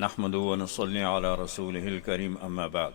نحمد ونصلي على رسوله الكريم أما بعد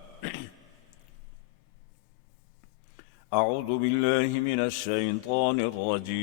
أعوذ بالله من الشيطان الرجيم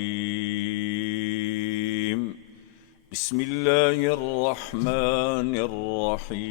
بسم الله الرحمن الرحيم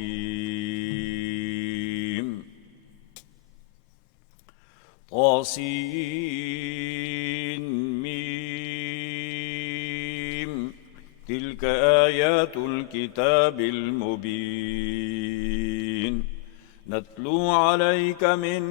طاسين ميم تلك آيات الكتاب المبين نتلو عليك من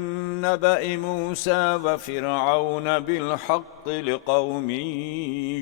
نبأ موسى وفرعون بالحق لقوم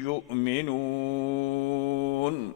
يؤمنون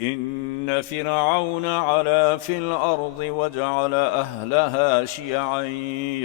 إن فرعون علا في الأرض وجعل أهلها شيعا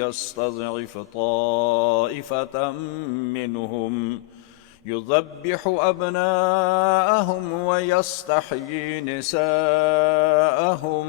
يستضعف طائفة منهم يذبح أبناءهم ويستحيي نساءهم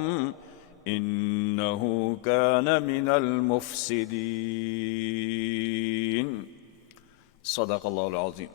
إنه كان من المفسدين صدق الله العظيم.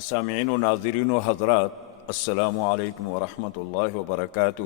سامعین و ناظرین و حضرات، السلام علیکم ورحمۃ اللہ وبرکاتہ.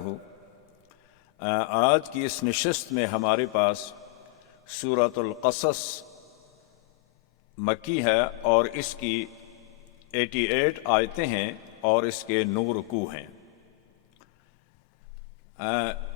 آج کی اس نشست میں ہمارے پاس سورۃ القصص مکی ہے اور اس کی 88 آیتیں ہیں اور اس کے 9 رکوع ہیں.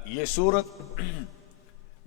یہ سورت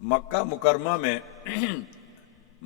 مکہ مکرمہ میں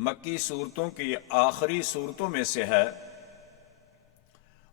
مکی صورتوں کی آخری صورتوں میں سے ہے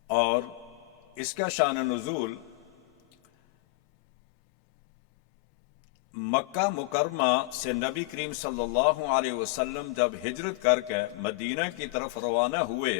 اور اس کا شان نزول مکہ مکرمہ سے نبی کریم صلی اللہ علیہ وسلم جب ہجرت کر کے مدینہ کی طرف روانہ ہوئے،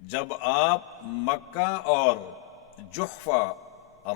جب آپ مکہ اور جحفہ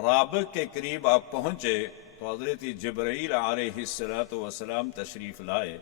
رابغ کے قریب آپ پہنچے تو حضرت جبرائیل علیہ السلام تشریف لائے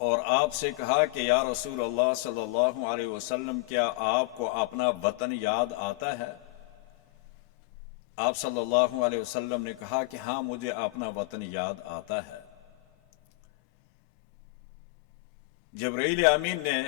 اور آپ سے کہا کہ یا رسول اللہ صلی اللہ علیہ وسلم، کیا آپ کو اپنا وطن یاد آتا ہے؟ آپ صلی اللہ علیہ وسلم نے کہا کہ ہاں، مجھے اپنا وطن یاد آتا ہے. جبرائیل امین نے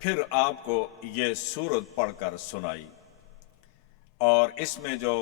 پھر آپ کو یہ سورت پڑھ کر سنائی اور اس میں جو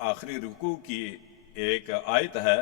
آخری رکوع کی ایک آیت ہے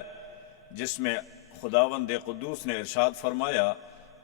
جس میں خداوند قدوس نے ارشاد فرمایا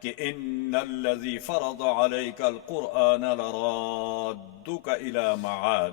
کہ ان الذی فرض علیک القرآن لرادک الی معاد،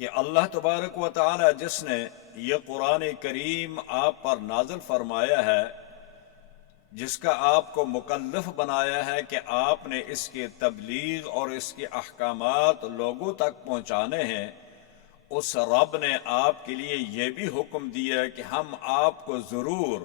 کہ اللہ تبارک و تعالی جس نے یہ قرآن کریم آپ پر نازل فرمایا ہے، جس کا آپ کو مکلف بنایا ہے کہ آپ نے اس کے تبلیغ اور اس کے احکامات لوگوں تک پہنچانے ہیں، اس رب نے آپ کے لیے یہ بھی حکم دیا کہ ہم آپ کو ضرور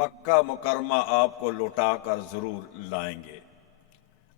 مکہ مکرمہ آپ کو لوٹا کر ضرور لائیں گے.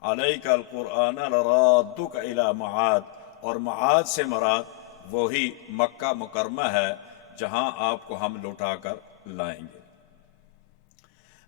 علیک القرآن لرادک الی معاد، اور معاد سے مراد وہی مکہ مکرمہ ہے جہاں آپ کو ہم لوٹا کر لائیں گے.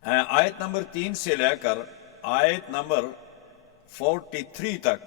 آیت نمبر 3 سے لے کر آیت نمبر 43 تک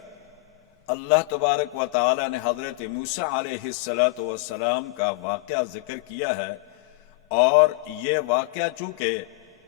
اللہ تبارک و تعالی نے حضرت موسیٰ علیہ السلام کا واقعہ ذکر کیا ہے، اور یہ واقعہ چونکہ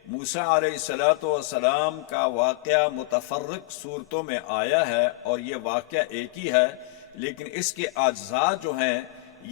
موسیٰ علیہ السلام کا واقعہ متفرق صورتوں میں آیا ہے اور یہ واقعہ ایک ہی ہے، لیکن اس کے اجزاء جو ہیں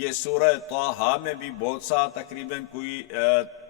یہ سورہ طٰہٰ میں بھی بہت سا تقریباً کوئی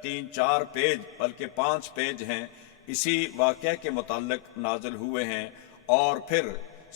3-4 پیج بلکہ 5 پیج ہیں اسی واقعہ کے متعلق نازل ہوئے ہیں، اور پھر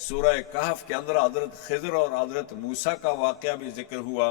سورہ کہف کے اندر حضرت خضر اور حضرت موسیٰ کا واقعہ بھی ذکر ہوا،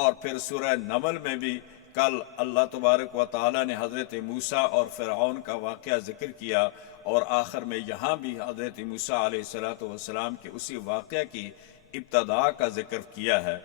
اور پھر سورہ نمل میں بھی کل اللہ تبارک و تعالی نے حضرت موسیٰ اور فرعون کا واقعہ ذکر کیا، اور آخر میں یہاں بھی حضرت موسیٰ علیہ السلام کے اسی واقعہ کی ابتدا کا ذکر کیا ہے.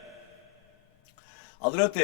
حضرت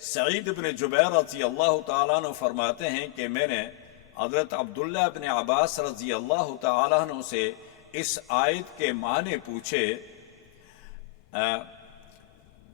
سعید بن جبیر رضی اللہ تعالیٰ عنہ فرماتے ہیں کہ میں نے حضرت عبداللہ بن عباس رضی اللہ تعالیٰ عنہ سے اس آیت کے معنی پوچھے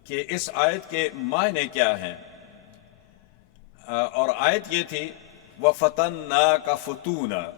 کہ اس آیت کے معنی کیا ہیں، اور آیت یہ تھی وَفَتَنَّاكَ فُتُونًا.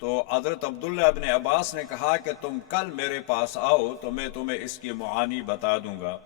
تو حضرت عبداللہ ابن عباس نے کہا کہ تم کل میرے پاس آؤ تو میں تمہیں اس کی معانی بتا دوں گا.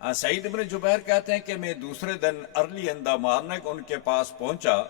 سعید بن جبیر کہتے ہیں کہ میں دوسرے دن ارلی ان دا مارننگ ان کے پاس پہنچا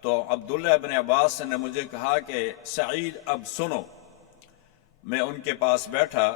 تو عبداللہ ابن عباس نے مجھے کہا کہ سعید اب سنو، میں ان کے پاس بیٹھا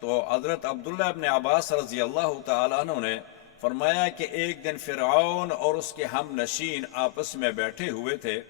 تو حضرت عبداللہ ابن عباس رضی اللہ تعالیٰ عنہ نے فرمایا کہ ایک دن فرعون اور اس کے ہم نشین آپس میں بیٹھے ہوئے تھے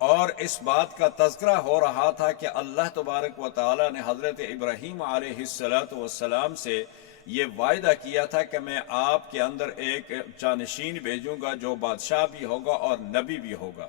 اور اس بات کا تذکرہ ہو رہا تھا کہ اللہ تبارک و تعالیٰ نے حضرت ابراہیم علیہ السلام سے یہ وعدہ کیا تھا کہ میں آپ کے اندر ایک جانشین بھیجوں گا جو بادشاہ بھی ہوگا اور نبی بھی ہوگا۔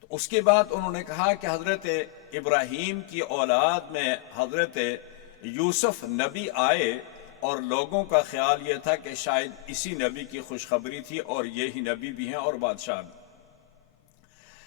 تو اس کے بعد انہوں نے کہا کہ حضرت ابراہیم کی اولاد میں حضرت یوسف نبی آئے اور لوگوں کا خیال یہ تھا کہ شاید اسی نبی کی خوشخبری تھی اور یہی نبی بھی ہیں اور بادشاہ بھی۔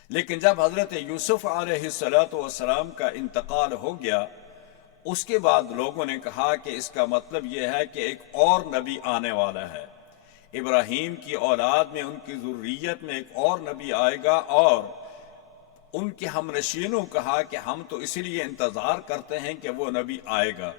لیکن جب حضرت یوسف علیہ السلام کا انتقال ہو گیا اس کے بعد لوگوں نے کہا کہ اس کا مطلب یہ ہے کہ ایک اور نبی آنے والا ہے، ابراہیم کی اولاد میں ان کی ذریت میں ایک اور نبی آئے گا۔ اور ان کے ہم نشینوں کہا کہ ہم تو اسی لیے انتظار کرتے ہیں کہ وہ نبی آئے گا۔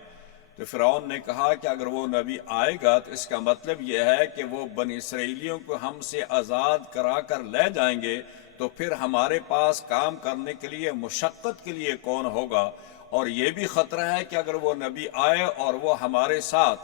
تو فرعون نے کہا کہ اگر وہ نبی آئے گا تو اس کا مطلب یہ ہے کہ وہ بنی اسرائیلیوں کو ہم سے آزاد کرا کر لے جائیں گے، تو پھر ہمارے پاس کام کرنے کے لیے مشقت کے لیے کون ہوگا؟ اور یہ بھی خطرہ ہے کہ اگر وہ نبی آئے اور وہ ہمارے ساتھ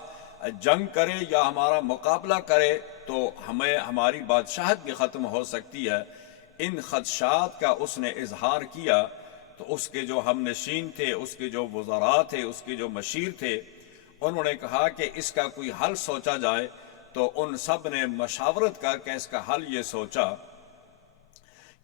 جنگ کرے یا ہمارا مقابلہ کرے تو ہمیں ہماری بادشاہت بھی ختم ہو سکتی ہے۔ ان خدشات کا اس نے اظہار کیا تو اس کے جو ہم نشین تھے، اس کے جو وزراء تھے، اس کے جو مشیر تھے، انہوں نے کہا کہ اس کا کوئی حل سوچا جائے۔ تو ان سب نے مشاورت کر کے اس کا حل یہ سوچا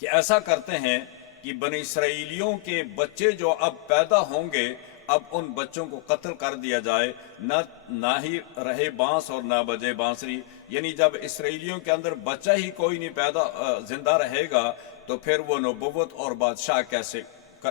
کہ ایسا کرتے ہیں کہ بنی اسرائیلیوں کے بچے جو اب پیدا ہوں گے اب ان بچوں کو قتل کر دیا جائے، نہ ہی رہے بانس اور نہ بجے بانسری، یعنی جب اسرائیلیوں کے اندر بچہ ہی کوئی نہیں پیدا زندہ رہے گا تو پھر وہ نبوت اور بادشاہ کیسے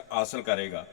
حاصل کرے گا؟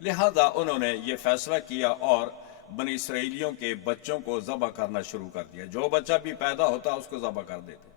لہذا انہوں نے یہ فیصلہ کیا اور بنی اسرائیلیوں کے بچوں کو ذبح کرنا شروع کر دیا، جو بچہ بھی پیدا ہوتا اس کو ذبح کر دیتے۔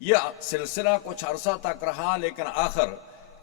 یہ سلسلہ کچھ عرصہ تک رہا، لیکن آخر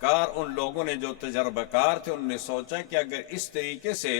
کار ان لوگوں نے جو تجربہ کار تھے انہوں نے سوچا کہ اگر اس طریقے سے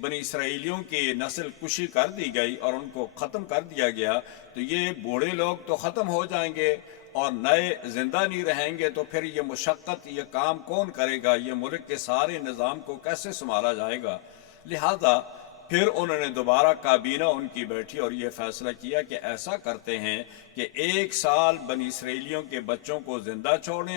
بنی اسرائیلیوں کی نسل کشی کر دی گئی اور ان کو ختم کر دیا گیا تو یہ بوڑھے لوگ تو ختم ہو جائیں گے اور نئے زندہ نہیں رہیں گے، تو پھر یہ مشقت، یہ کام کون کرے گا؟ یہ ملک کے سارے نظام کو کیسے سنبھالا جائے گا؟ لہذا پھر انہوں نے دوبارہ کابینہ ان کی بیٹھی اور یہ فیصلہ کیا کہ ایسا کرتے ہیں کہ 1 سال بنی اسرائیلیوں کے بچوں کو زندہ چھوڑیں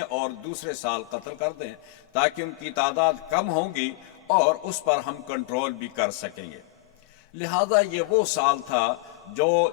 اور دوسرے سال قتل کر دیں، تاکہ ان کی تعداد کم ہوگی اور اس پر ہم کنٹرول بھی کر سکیں گے۔ لہذا یہ وہ سال تھا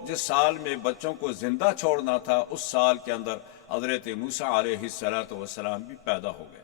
جس سال میں بچوں کو زندہ چھوڑنا تھا، اس سال کے اندر حضرت موسیٰ علیہ السلام بھی پیدا ہو گئے۔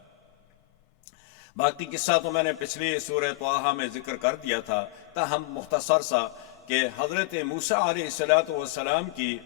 باقی قصہ تو میں نے پچھلی سورہ طٰہٰ میں ذکر کر دیا تھا، تاہم مختصر سا کہ حضرت موسیٰ علیہ السلام کی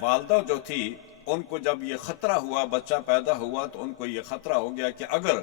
والدہ جو تھی ان کو جب یہ خطرہ ہوا، بچہ پیدا ہوا، تو ان کو یہ خطرہ ہو گیا کہ اگر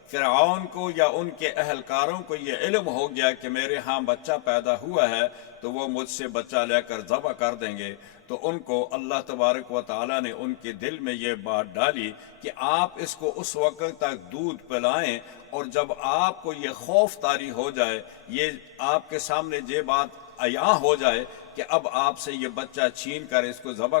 فرعون کو یا ان کے اہلکاروں کو یہ علم ہو گیا کہ میرے ہاں بچہ پیدا ہوا ہے تو وہ مجھ سے بچہ لے کر ذبح کر دیں گے۔ تو ان کو اللہ تبارک و تعالیٰ نے ان کے دل میں یہ بات ڈالی کہ آپ اس کو اس وقت تک دودھ پلائیں اور جب آپ کو یہ خوف طاری ہو جائے، یہ آپ کے سامنے یہ بات عیاں ہو جائے کہ اب آپ سے یہ بچہ چھین کر اس کو ذبح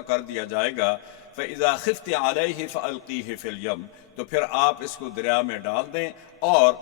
کر دیا جائے گا، فَإِذَا خِفْتِ عَلَيْهِ فَأَلْقِيهِ فِي الْيَمِّ، تو پھر آپ اس کو دریا میں ڈال دیں اور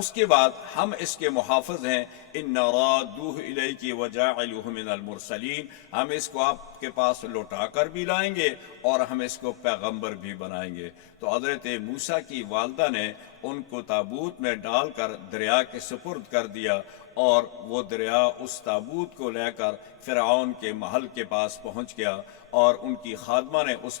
اس کے بعد ہم اس کے محافظ ہیں، إِنَّ رَادُّوهُ إِلَيْكِ وَجَاعِلُوهُ مِنَ الْمُرْسَلِينَ، ہم اس کو آپ کے پاس لوٹا کر بھی لائیں گے اور ہم اس کو پیغمبر بھی بنائیں گے۔ تو حضرت موسیٰ کی والدہ نے ان کو تابوت میں ڈال کر دریا کے سپرد کر دیا اور وہ دریا اس تابوت کو لے کر فرعون کے محل کے پاس پہنچ گیا اور ان کی خادمہ نے اس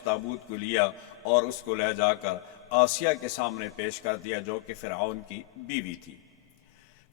تابوت کو لیا اور اس کو لے جا کر آسیہ کے سامنے پیش کر دیا جو کہ فرعون کی بیوی تھی۔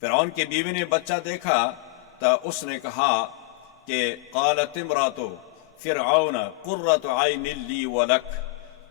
فرعون کی بیوی نے بچہ دیکھا تو اس نے کہا کہ قالت امرأۃ فرعون قرۃ عین لی ولک،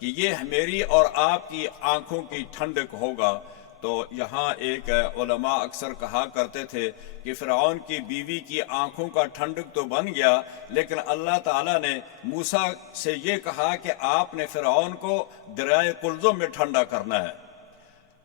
کہ یہ میری اور آپ کی آنکھوں کی ٹھنڈک ہوگا۔ تو یہاں ایک علماء اکثر کہا کرتے تھے کہ فرعون کی بیوی کی آنکھوں کا ٹھنڈک تو بن گیا، لیکن اللہ تعالیٰ نے موسیٰ سے یہ کہا کہ آپ نے فرعون کو دریائے قلزم میں ٹھنڈا کرنا ہے۔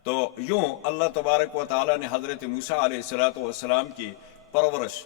تو یوں اللہ تبارک و تعالیٰ نے حضرت موسیٰ علیہ السلام کی پرورش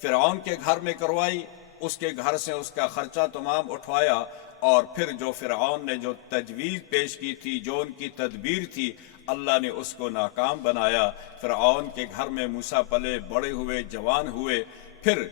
فرعون کے گھر میں کروائی، اس کے گھر سے اس کا خرچہ تمام اٹھوایا، اور پھر جو فرعون نے جو تجویز پیش کی تھی، جو ان کی تدبیر تھی، اللہ نے اس کو ناکام بنایا۔ فرعون کے گھر میں موسیٰ پلے بڑے ہوئے، جوان ہوئے، پھر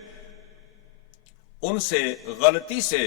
ان سے غلطی سے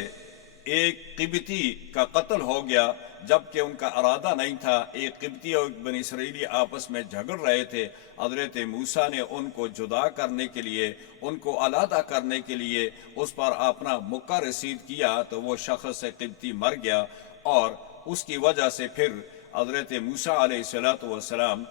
ایک قبطی کا قتل ہو گیا، جبکہ ان کا ارادہ نہیں تھا۔ ایک قبطی اور ایک بنی اسرائیلی آپس میں جھگڑ رہے تھے۔ حضرت موسیٰ نے ان کو جدا کرنے کے لیے، ان کو علیحدہ کرنے کے لیے اس پر اپنا مکہ رسید کیا، تو وہ شخص قبطی مر گیا، اور اس کی وجہ سے پھر حضرت موسیٰ علیہ السلام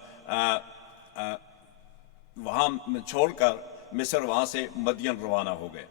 وہاں چھوڑ کر مصر، وہاں سے مدین روانہ ہو گئے۔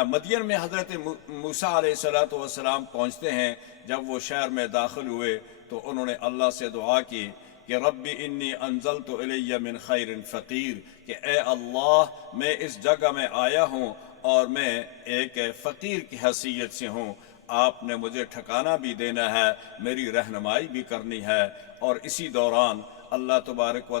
مدین میں حضرت موسیٰ علیہ السلام پہنچتے ہیں۔ جب وہ شہر میں داخل ہوئے تو انہوں نے اللہ سے دعا کی کہ رب انی انزلت الی من خیر فقیر، کہ اے اللہ میں اس جگہ میں آیا ہوں اور میں ایک فقیر کی حیثیت سے ہوں، آپ نے مجھے ٹھکانہ بھی دینا ہے، میری رہنمائی بھی کرنی ہے۔ اور اسی دوران اللہ تبارک و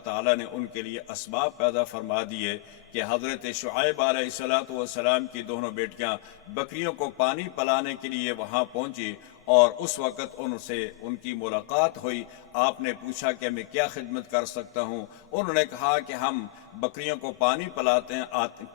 تعالیٰ نے ان کے لیے اسباب پیدا فرما دیے کہ حضرت شعیب علیہ السلام کی دونوں بیٹیاں بکریوں کو پانی پلانے کے لیے وہاں پہنچی، اور اس وقت ان سے ان کی ملاقات ہوئی۔ آپ نے پوچھا کہ میں کیا خدمت کر سکتا ہوں؟ انہوں نے کہا کہ ہم بکریوں کو پانی پلاتے ہیں،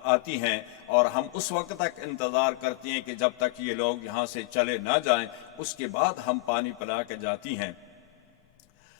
آتی ہیں، اور ہم اس وقت تک انتظار کرتی ہیں کہ جب تک یہ لوگ یہاں سے چلے نہ جائیں، اس کے بعد ہم پانی پلا کے جاتی ہیں۔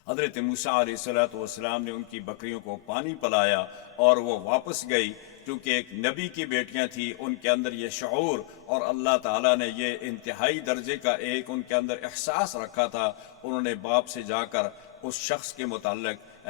حضرت موسیٰ علیہ السلام نے ان کی بکریوں کو پانی پلایا اور وہ واپس گئی۔ چونکہ ایک نبی کی بیٹیاں تھیں، ان کے اندر یہ شعور اور اللہ تعالیٰ نے یہ انتہائی درجے کا ایک ان کے اندر احساس رکھا تھا۔ انہوں نے باپ سے جا کر اس شخص کے متعلق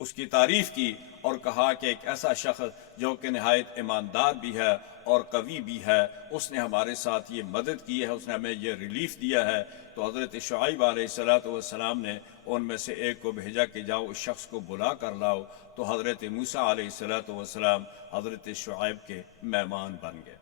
اس کی تعریف کی اور کہا کہ ایک ایسا شخص جو کہ نہایت ایماندار بھی ہے اور قوی بھی ہے، اس نے ہمارے ساتھ یہ مدد کی ہے، اس نے ہمیں یہ ریلیف دیا ہے۔ تو حضرت شعیب علیہ السلام نے ان میں سے ایک کو بھیجا کہ جاؤ اس شخص کو بلا کر لاؤ۔ تو حضرت موسیٰ علیہ السلام حضرت شعیب کے مہمان بن گئے۔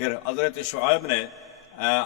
پھر حضرت شعیب نے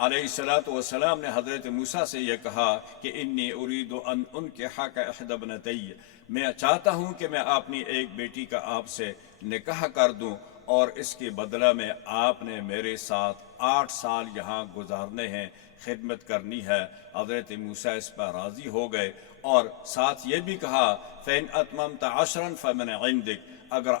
علیہ السلام نے حضرت موسیٰ سے یہ کہا کہ انی ارید ان انکحک احدی ابنتی، میں چاہتا ہوں کہ میں اپنی ایک بیٹی کا آپ سے نکاح کر دوں، اور اس کے بدلہ میں آپ نے میرے ساتھ 8 سال یہاں گزارنے ہیں، خدمت کرنی ہے۔ حضرت موسیٰ اس پر راضی ہو گئے، اور ساتھ یہ بھی کہا فَإِنْ أَتْمَمْتَ عَشْرًا فَمِنْ عِنْدِكَ، اگر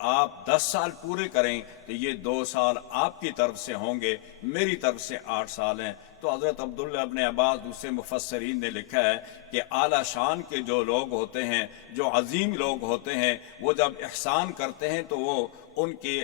آپ 10 سال پورے کریں تو یہ 2 سال آپ کی طرف سے ہوں گے، میری طرف سے 8 سال ہیں۔ تو حضرت عبداللہ ابن عباس دوسرے مفسرین نے لکھا ہے کہ اعلیٰ شان کے جو لوگ ہوتے ہیں، جو عظیم لوگ ہوتے ہیں، وہ جب احسان کرتے ہیں تو وہ ان کے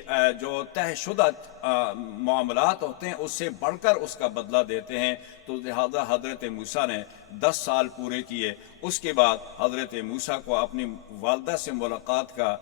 جو طے شدہ معاملات ہوتے ہیں اس سے بڑھ کر اس کا بدلہ دیتے ہیں۔ تو لہذا حضرت موسیٰ نے 10 سال پورے کیے۔ اس کے بعد حضرت موسیٰ کو اپنی والدہ سے ملاقات کا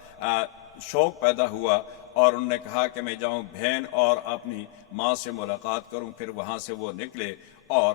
شوق پیدا ہوا، اور انہوں نے کہا کہ میں جاؤں بہن اور اپنی ماں سے ملاقات کروں۔ پھر وہاں سے وہ نکلے، اور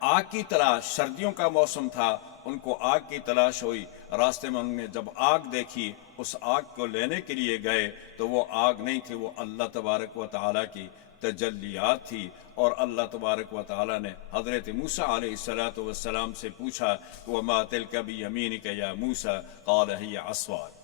آگ کی تلاش، سردیوں کا موسم تھا، ان کو آگ کی تلاش ہوئی۔ راستے میں انہوں نے جب آگ دیکھی، اس آگ کو لینے کے لیے گئے تو وہ آگ نہیں تھی، وہ اللہ تبارک و تعالیٰ کی تجلیات تھی۔ اور اللہ تبارک و تعالیٰ نے حضرت موسیٰ علیہ السلام سے پوچھا وَمَا تِلْكَ بِيَمِينِكَ يَا مُوسَىٰ قَالَ هِيَ عَصَايَ۔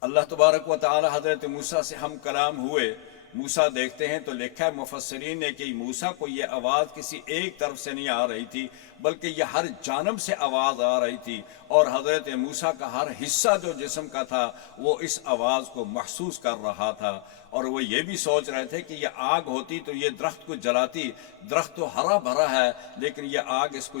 اللہ تبارک و تعالیٰ حضرت موسیٰ سے ہم کلام ہوئے۔ موسیٰ دیکھتے ہیں تو لکھا ہے مفسرین نے کہ موسیٰ کو یہ آواز کسی ایک طرف سے نہیں آ رہی تھی، بلکہ یہ ہر جانب سے آواز آ رہی تھی، اور حضرت موسیٰ کا ہر حصہ جو جسم کا تھا وہ اس آواز کو محسوس کر رہا تھا۔ اور وہ یہ بھی سوچ رہے تھے کہ یہ آگ ہوتی تو یہ درخت کو جلاتی، درخت تو ہرا بھرا ہے لیکن یہ آگ اس کو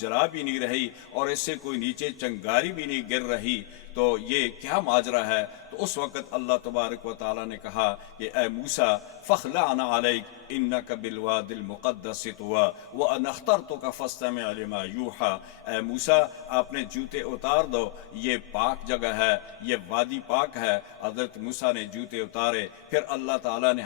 جلا بھی نہیں رہی، اور اس سے کوئی نیچے چنگاری بھی نہیں گر رہی، تو یہ کیا ماجرا ہے؟ تو اس وقت اللہ تبارک و تعالیٰ نے کہا کہ اے موسیٰ فاخلعنا علیک انک بالوادی المقدس طویٰ وانا اخترتک فاستمع لما یوحیٰ۔ اے موسیٰ اپنے جوتے اتار دو، یہ پاک جگہ ہے، یہ وادی پاک ہے۔ حضرت موسیٰ نے جوتے اتارے، پھر اللہ تعالیٰ نے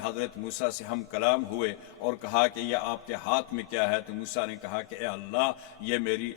حضرت موسیٰ سے ہم کلام ہوئے اور کہا کہ یہ آپ کے ہاتھ میں کیا ہے؟ تو موسیٰ نے کہا کہ اے اللہ یہ میری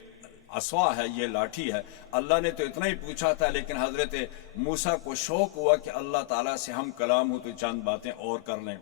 عصا ہے، یہ لاٹھی ہے۔ اللہ نے تو اتنا ہی پوچھا تھا، لیکن حضرت موسیٰ کو شوق ہوا کہ اللہ تعالیٰ سے ہم کلام ہو تو چند باتیں اور کر لیں۔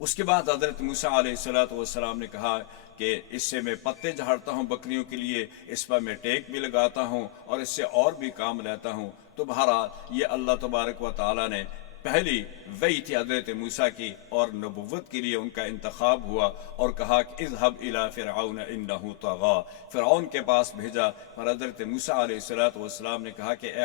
اس کے بعد حضرت موسیٰ علیہ السلام نے کہا کہ اس سے میں پتے جھاڑتا ہوں بکریوں کے لیے، اس پر میں ٹیک بھی لگاتا ہوں اور اس سے اور بھی کام لیتا ہوں۔ تو بہرحال یہ اللہ تبارک و تعالیٰ نے پہلی وہی تھی حضرت موسیٰ کی، اور نبوت کے لیے ان کا انتخاب ہوا اور کہا کہ اذهب الى فرعون انه طغى، فرعون کے پاس بھیجا۔ اور حضرت موسیٰ علیہ السلام نے کہا کہ اے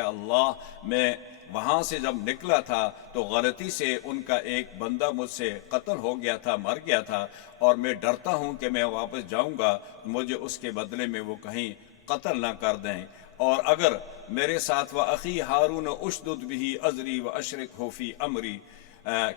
اللہ، میں وہاں سے جب نکلا تھا تو غلطی سے ان کا ایک بندہ مجھ سے قتل ہو گیا تھا، مر گیا تھا، اور میں ڈرتا ہوں کہ میں واپس جاؤں گا مجھے اس کے بدلے میں وہ کہیں قتل نہ کر دیں، اور اگر میرے ساتھ وَأَخِي هَارُونَ أُشْدُدْ بِهِ أَزْرِي وَأَشْرِكْهُ فِي أَمْرِي،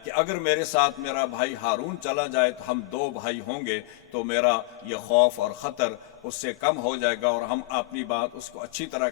کہ اگر میرے ساتھ میرا بھائی ہارون چلا جائے تو ہم دو بھائی ہوں گے تو میرا یہ خوف اور خطر اس سے کم ہو جائے گا، اور ہم اپنی بات اس کو اچھی طرح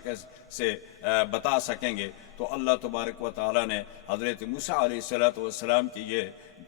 سے بتا سکیں گے۔ تو اللہ تبارک و تعالیٰ نے حضرت موسیٰ علیہ السلام کی یہ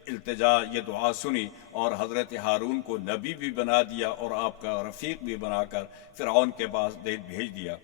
التجا، یہ دعا سنی، اور حضرت ہارون کو نبی بھی بنا دیا اور آپ کا رفیق بھی بنا کر فرعون کے پاس بھیج دیا۔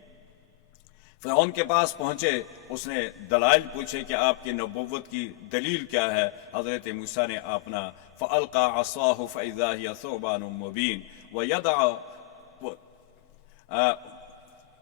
فرعون کے پاس پہنچے، اس نے دلائل پوچھے کہ آپ کی نبوت کی دلیل کیا ہے۔ حضرت موسیٰ نے اپنا فَأَلْقَى عَصَاهُ فَإِذَا هِيَ ثُعْبَانٌ مُّبِينٌ وَيَدْعُ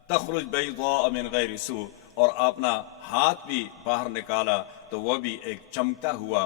تخرج بيضاء من غیر سوء، اور اپنا ہاتھ بھی باہر نکالا تو وہ بھی ایک چمکتا ہوا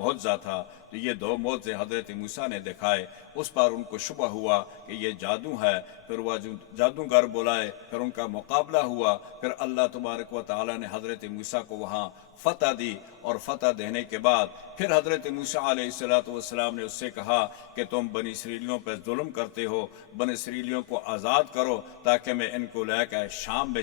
معجزہ تھا۔ تو یہ دو معجزے حضرت موسیٰ نے دکھائے، اس پر ان کو شبہ ہوا کہ یہ جادو ہے، پھر وہ جادوگر بلائے، پھر ان کا مقابلہ ہوا، پھر اللہ تبارک و تعالیٰ نے حضرت موسیٰ کو وہاں فتح دی، اور فتح دینے کے بعد پھر حضرت موسیٰ علیہ السلام نے اس سے کہا کہ تم بنی اسرائیلیوں پر ظلم کرتے ہو، بنی اسرائیلیوں کو آزاد کرو تاکہ میں ان کو لے کر شام میں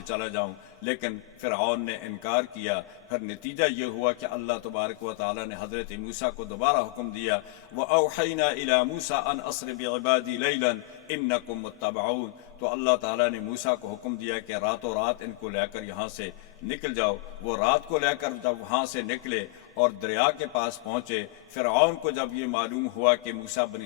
چلا جاؤں، لیکن فرعون نے انکار کیا۔ پھر نتیجہ یہ ہوا کہ اللہ تبارک و تعالیٰ نے حضرت موسیٰ کو دوبارہ حکم دیا، وَأَوْحَيْنَا إِلَى مُوسَىٰ أَنْ أَسْرِ بِعِبَادِي لَيْلًا إِنَّكُمْ مُتَّبَعُونَ، تو اللہ تعالیٰ نے موسیٰ کو حکم دیا کہ راتوں رات ان کو لے کر یہاں سے نکل جاؤ۔ وہ رات کو لے کر جب وہاں سے نکلے اور دریا کے پاس پہنچے، فرعون کو جب یہ معلوم ہوا کہ موسیٰ بنی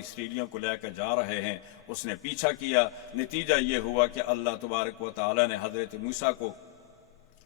اسرائیلیوں کو لے کر جا رہے ہیں، اس نے پیچھا کیا۔ نتیجہ یہ ہوا کہ اللہ تبارک و تعالیٰ نے حضرت موسیٰ کو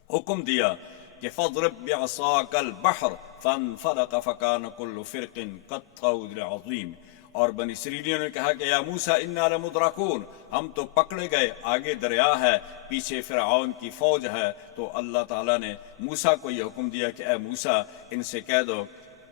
حکم دیا کہ فَاضْرِب بِعَصَاكَ الْبَحْرَ فَانْفَلَقَ فَكَانَ كُلُّ فِرْقٍ كَالطَّوْدِ الْعَظِيمِ، اور بنی اسرائیلیوں نے کہا کہ یا موسیٰ اِنَّا لَمُدْرَكُونَ، ہم تو پکڑے گئے، آگے دریا ہے، پیچھے فرعون کی فوج ہے۔ تو اللہ تعالیٰ نے موسیٰ کو یہ حکم دیا کہ اے موسیٰ ان سے کہہ دو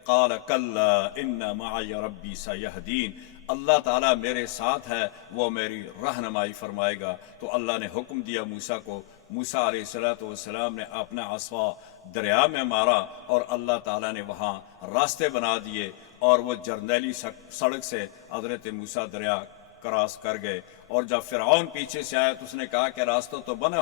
قَالَ كَلَّا إِنَّ مَعَيَ رَبِّي سَيَهْدِينِ، اللہ تعالیٰ میرے ساتھ ہے، وہ میری رہنمائی فرمائے گا۔ تو اللہ نے حکم دیا موسیٰ کو، موسیٰ علیہ السلام نے اپنا عصا دریا میں مارا، اور اللہ تعالیٰ نے وہاں راستے بنا دیے، اور وہ جرنیلی سڑک سے حضرت موسیٰ دریا کراس کر گئے۔ اور جب فرعون پیچھے سے آیا تو اس نے کہا کہ راستہ تو بنا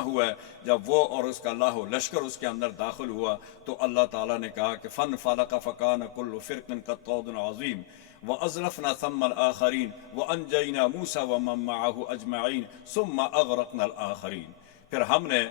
ہوا ہے۔ جب وہ اور اس کا لاہو لشکر اس کے اندر داخل ہوا تو اللہ تعالیٰ نے کہا کہ فَانْفَلَقَ فَكَانَ كُلُّ فِرْقٍ كَالطَّوْدِ الْعَظِيمِ وَأَزْلَفْنَا ثَمَّ الْآخَرِينَ وَأَنْجَيْنَا مُوسَىٰ وَمَن مَّعَهُ أَجْمَعِينَ ثُمَّ أَغْرَقْنَا الْآخَرِينَ، پھر ہم نے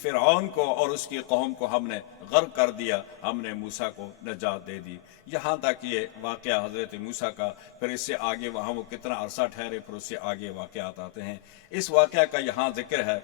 فرعون کو اور اس کی قوم کو ہم نے غرق کر دیا، ہم نے موسیٰ کو نجات دے دی۔ یہاں تک یہ واقعہ حضرت موسیٰ کا۔ پھر اس سے آگے وہاں وہ کتنا عرصہ ٹھہرے، پھر اس سے آگے واقعات آتے ہیں۔ اس واقعہ کا یہاں ذکر ہے۔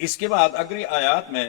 اس کے بعد اگلی آیات میں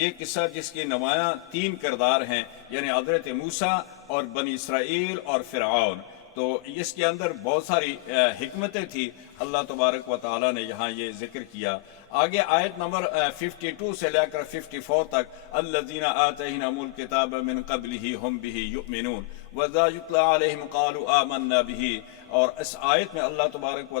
یہ قصہ جس کی نمایاں تین کردار ہیں، یعنی حضرت موسیٰ اور بنی اسرائیل اور فرعون، تو اس کے اندر بہت ساری حکمتیں تھیں، اللہ تبارک و تعالیٰ نے یہاں یہ ذکر کیا۔ آگے آیت نمبر 52 سے لے کر 54 تک الذین آتینہم الکتاب من قبلہ ہم بہ یؤمنون وَإِذَا یُتْلَىٰ عَلَیہم قَالُوا آمَنَّا بِهِ، اور اس آیت میں اللہ تبارک و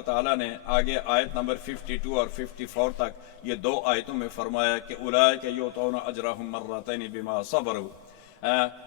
تعالیٰ نے آگے آیت نمبر 52 اور 54 تک یہ دو آیتوں میں فرمایا کہ اولئک یؤتون اجرہم مرتین بما صبروا۔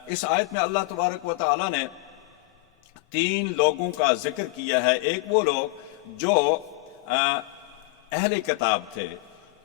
اس آیت میں اللہ تبارک و تعالیٰ نے تین لوگوں کا ذکر کیا ہے۔ ایک وہ لوگ جو اہل کتاب تھے،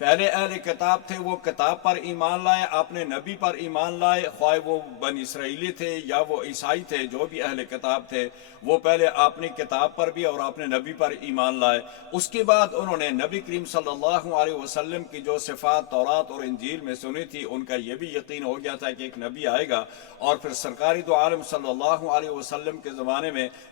پہلے اہل کتاب تھے، وہ کتاب پر ایمان لائے، اپنے نبی پر ایمان لائے، خواہ وہ بنی اسرائیلی تھے یا وہ عیسائی تھے، جو بھی اہل کتاب تھے وہ پہلے اپنی کتاب پر بھی اور اپنے نبی پر ایمان لائے۔ اس کے بعد انہوں نے نبی کریم صلی اللہ علیہ وسلم کی جو صفات تورات اور انجیل میں سنی تھی، ان کا یہ بھی یقین ہو گیا تھا کہ ایک نبی آئے گا۔ اور پھر سرکاری دو عالم صلی اللہ علیہ وسلم کے زمانے میں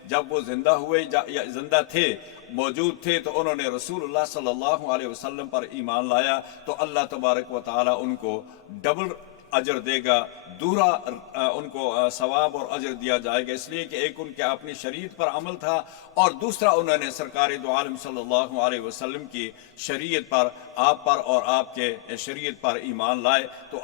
جب وہ زندہ ہوئے یا زندہ تھے، موجود تھے، تو انہوں نے رسول اللہ صلی اللہ علیہ وسلم پر ایمان لایا، تو اللہ تبارک و تعالیٰ ان کو ڈبل اجر دے گا، دوہرا ان کو ثواب اور اجر دیا جائے گا، اس لیے کہ ایک ان کے اپنی شریعت پر عمل تھا، اور دوسرا انہوں نے سرکار دو عالم صلی اللہ علیہ وسلم کی شریعت پر، آپ پر اور آپ کے شریعت پر ایمان لائے، تو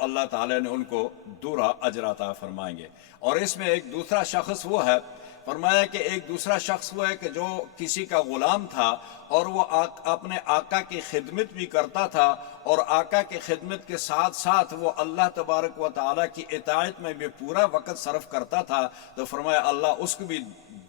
اللہ تعالیٰ نے ان کو دوہرا اجر عطا فرمائیں گے۔ اور اس میں ایک دوسرا شخص وہ ہے، فرمایا کہ ایک دوسرا شخص وہ ہے کہ جو کسی کا غلام تھا اور وہ اپنے آقا کی خدمت بھی کرتا تھا، اور آقا کی خدمت کے ساتھ ساتھ وہ اللہ تبارک و تعالیٰ کی اطاعت میں بھی پورا وقت صرف کرتا تھا، تو فرمایا اللہ اس کو بھی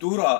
دوہرا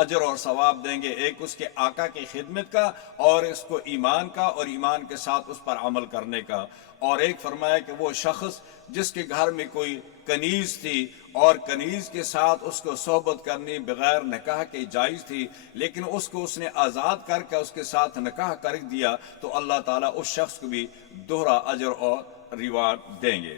اجر اور ثواب دیں گے، ایک اس کے آقا کی خدمت کا، اور اس کو ایمان کا، اور ایمان کے ساتھ اس پر عمل کرنے کا۔ اور ایک فرمایا کہ وہ شخص جس کے گھر میں کوئی کنیز تھی، اور کنیز کے ساتھ اس کو صحبت کرنی بغیر نکاح کی جائز تھی، لیکن اس کو اس نے آزاد کر کے اس کے ساتھ نکاح کر دیا، تو اللہ تعالیٰ اس شخص کو بھی دوہرا اجر اور ریوارڈ دیں گے۔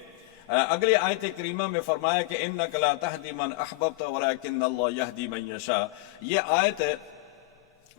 اگلی آیت کریمہ میں فرمایا کہ اِنَّكَ لَا تَهْدِي مَنْ أَحْبَبْتَ وَلَكِنَّ اللَّهَ يَهْدِي مَنْ يَشَاءُ۔ یہ آیت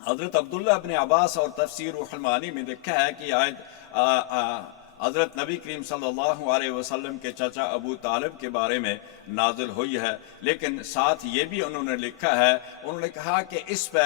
حضرت عبداللہ ابن عباس اور تفسیر روح المعانی میں لکھا ہے کہ یہ آیت حضرت نبی کریم صلی اللہ علیہ وسلم کے چچا ابو طالب کے بارے میں نازل ہوئی ہے، لیکن ساتھ یہ بھی انہوں نے لکھا ہے، انہوں نے کہا کہ اس پہ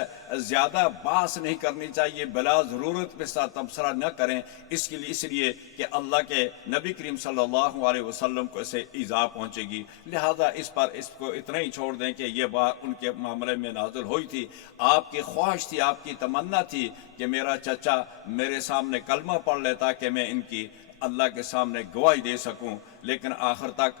زیادہ بحث نہیں کرنی چاہیے، بلا ضرورت پہ تبصرہ نہ کریں، اس لیے کہ اللہ کے نبی کریم صلی اللہ علیہ وسلم کو اسے ایذا پہنچے گی، لہذا اس کو اتنا ہی چھوڑ دیں کہ یہ بات ان کے معاملے میں نازل ہوئی تھی، آپ کی خواہش تھی، آپ کی تمنا تھی کہ میرا چچا میرے سامنے کلمہ پڑھ لے تاکہ میں ان کی اللہ کے سامنے گواہی دے سکوں، لیکن آخر تک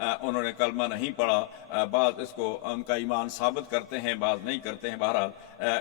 انہوں نے کلمہ نہیں پڑھا، بعض اس کو ان کا ایمان ثابت کرتے ہیں، بعض نہیں کرتے ہیں، بہرحال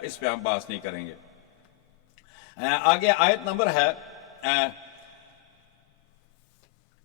اس پہ ہم بحث نہیں کریں گے۔ آگے آیت نمبر ہے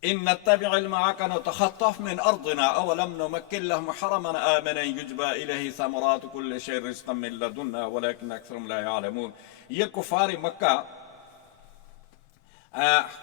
إن نتبع المعاك نتخطف من أرضنا أولم نمكن لهم حرما آمنا يجبى إليه ثمرات كل شيء رزقا من لدنا ولكن أكثرهم لا يعلمون۔ یہ کفار مکہ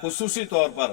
خصوصی طور پر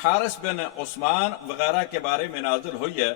حارث بن عثمان وغیرہ کے بارے میں نازل ہوئی ہے،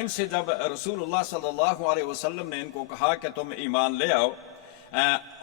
ان سے جب رسول اللہ صلی اللہ علیہ وسلم نے ان کو کہا کہ تم ایمان لے آؤ،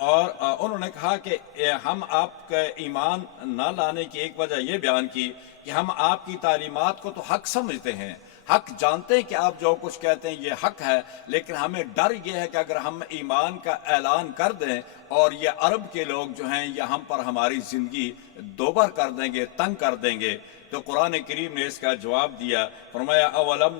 اور انہوں نے کہا کہ ہم آپ کا ایمان نہ لانے کی ایک وجہ یہ بیان کی کہ ہم آپ کی تعلیمات کو تو حق سمجھتے ہیں، حق جانتے ہیں کہ آپ جو کچھ کہتے ہیں یہ حق ہے، لیکن ہمیں ڈر یہ ہے کہ اگر ہم ایمان کا اعلان کر دیں اور یہ عرب کے لوگ جو ہیں یہ ہم پر ہماری زندگی دوبر کر دیں گے، تنگ کر دیں گے، تو قرآن کریم نے اس کا جواب دیا، فرمایا اولم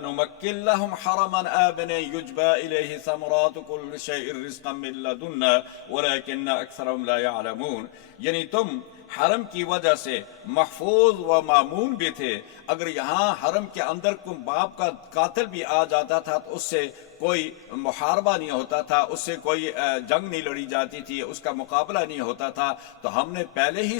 نمکن لهم حرما آمنا یجبى الیہ ثمرات کل شیء رزقا من لدنا ولكن اکثرهم لا يعلمون، یعنی تم حرم کی وجہ سے محفوظ و معمون بھی تھے، اگر یہاں حرم کے اندر کوئی باپ کا قاتل بھی آ جاتا تھا تو اس سے کوئی محاربہ نہیں ہوتا تھا، اس سے کوئی جنگ نہیں لڑی جاتی تھی، اس کا مقابلہ نہیں ہوتا تھا، تو ہم نے پہلے ہی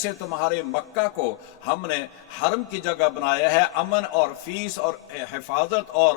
سے تمہارے مکہ کو ہم نے حرم کی جگہ بنایا ہے، امن اور فیس اور حفاظت، اور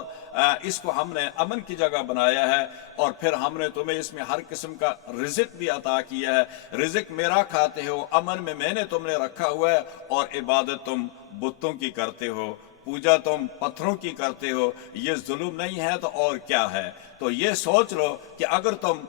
اس کو ہم نے امن کی جگہ بنایا ہے، اور پھر ہم نے تمہیں اس میں ہر قسم کا رزق بھی عطا کیا ہے، رزق میرا کھاتے ہو، امن میں نے تم نے رکھا ہوا ہے، اور عبادت تم بتوں کی کرتے ہو، پوجا تم پتھروں کی کرتے ہو، یہ ظلم نہیں ہے تو اور کیا ہے؟ تو یہ سوچ لو کہ اگر تم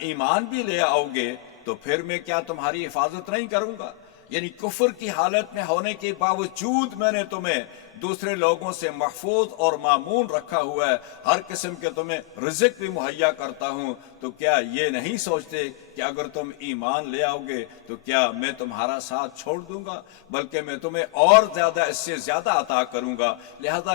ایمان بھی لے آؤ گے تو پھر میں کیا تمہاری حفاظت نہیں کروں گا؟ یعنی کفر کی حالت میں ہونے کے باوجود میں نے تمہیں دوسرے لوگوں سے محفوظ اور معمون رکھا ہوا ہے، ہر قسم کے تمہیں رزق بھی مہیا کرتا ہوں، تو کیا یہ نہیں سوچتے کہ اگر تم ایمان لے آؤ گے تو کیا میں تمہارا ساتھ چھوڑ دوں گا؟ بلکہ میں تمہیں اور زیادہ اس سے زیادہ عطا کروں گا، لہذا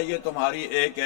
یہ تمہاری ایک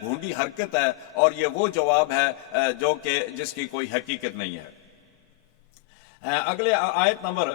بھونڈی حرکت ہے، اور یہ وہ جواب ہے جو کہ جس کی کوئی حقیقت نہیں ہے۔ اگلے آیت نمبر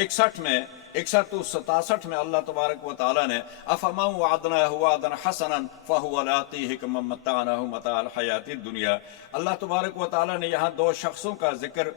61 میں 67 میں اللہ تبارک و تعالیٰ نے افمن وعدناہ وعدا حسنا فہو لاقیہ کمن متعناہ متاع الحیات الدنیا، اللہ تبارک و تعالیٰ نے یہاں دو شخصوں کا ذکر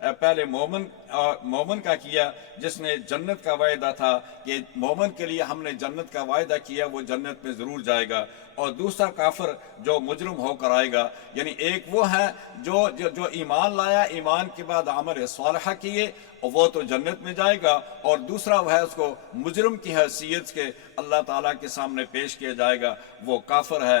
پہلے مومن کا کیا جس نے جنت کا وعدہ تھا کہ مومن کے لیے ہم نے جنت کا وعدہ کیا، وہ جنت میں ضرور جائے گا، اور دوسرا کافر جو مجرم ہو کر آئے گا، یعنی ایک وہ ہے جو ایمان لایا، ایمان کے بعد عمل صالحہ کیے، وہ تو جنت میں جائے گا، اور دوسرا وہ ہے اس کو مجرم کی حیثیت کے اللہ تعالیٰ کے سامنے پیش کیا جائے گا، وہ کافر ہے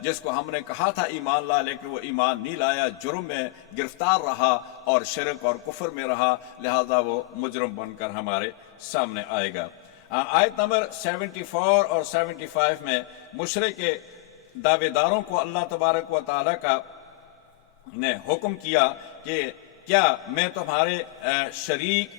جس کو ہم نے کہا تھا ایمان لا، لیکن وہ ایمان نہیں لایا، جرم میں گرفتار رہا اور شرک اور کفر میں رہا، لہذا وہ مجرم بن کر ہمارے سامنے آئے گا۔ آیت نمبر 74 اور 75 میں مشرک کے دعوے داروں کو اللہ تبارک و تعالیٰ کا نے حکم کیا کہ کیا میں تمہارے شریک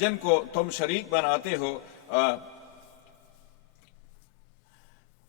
جن کو تم شریک بناتے ہو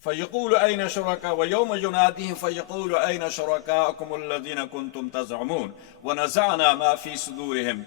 فَيَقُولُ أَيْنَ شُرَكَاءُ وَيَوْمَ يُنَادِيهِمْ فَيَقُولُ أَيْنَ شُرَكَاؤُكُمُ الَّذِينَ كُنْتُمْ تَزْعُمُونَ وَنَزَعْنَا مَا فِي صُدُورِهِمْ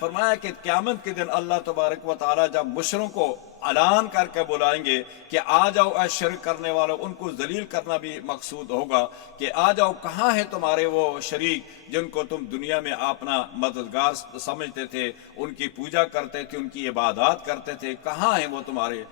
فرمایا کہ قیامت کے دن اللہ تبارک و تعالیٰ جب مشرکوں کو اعلان کر کے بلائیں گے کہ آ جاؤ اے شرک کرنے والوں، ان کو ذلیل کرنا بھی مقصود ہوگا کہ آ جاؤ، کہاں ہیں تمہارے وہ شریک جن کو تم دنیا میں اپنا مددگار سمجھتے تھے، ان کی پوجا کرتے تھے، ان کی عبادات کرتے تھے، کہاں ہیں وہ تمہارے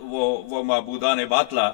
وہ معبودان باطلا؟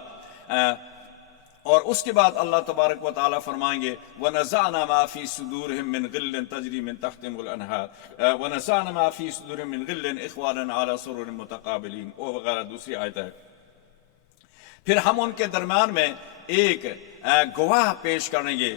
اور اس کے بعد اللہ تبارک و تعالیٰ فرمائیں گے وَنَزَعْنَا مَا فِي صُدُورِهِم مِّن غِلٍّ تَجْرِي مِن تَحْتِهِمُ الْأَنْهَارُ وَنَزَعْنَا مَا فِي صُدُورِهِم مِّن غِلٍّ إِخْوَانًا عَلَى سُرُرٍ مُتَقَابِلِينَ اور وغیرہ دوسری آیت ہے۔ پھر ہم ان کے درمیان میں ایک گواہ پیش کریں گے،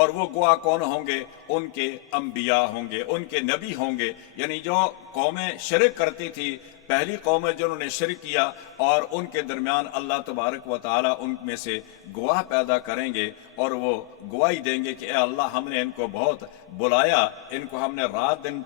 اور وہ گواہ کون ہوں گے؟ ان کے انبیاء ہوں گے، ان کے نبی ہوں گے، یعنی جو قومیں شرک کرتی تھی، پہلی قوم جنہوں نے شرک کیا، اور ان کے درمیان اللہ تبارک و تعالیٰ ان میں سے گواہ پیدا کریں گے، اور وہ گواہی دیں گے کہ اے اللہ، ہم نے ان کو بہت بلایا، ان کو ہم نے رات دن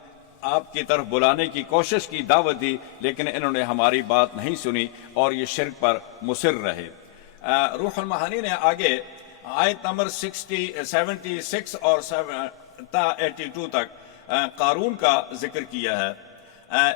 آپ کی طرف بلانے کی کوشش کی، دعوت دی، لیکن انہوں نے ہماری بات نہیں سنی اور یہ شرک پر مصر رہے۔ روح المعانی نے آگے آیت نمبر 76 اور 82 تک قارون کا ذکر کیا ہے۔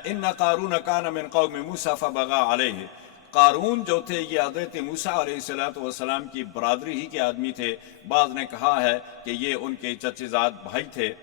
ان قارون کان من قوم موسیٰ فبغى علیہ، قارون جو تھے یہ حضرت موسیٰ علیہ السلام کی برادری ہی کے آدمی تھے۔ بعض نے کہا ہے کہ یہ ان کے چچے زاد بھائی تھے،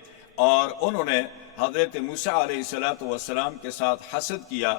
اور انہوں نے حضرت موسیٰ علیہ السلام کے ساتھ حسد کیا،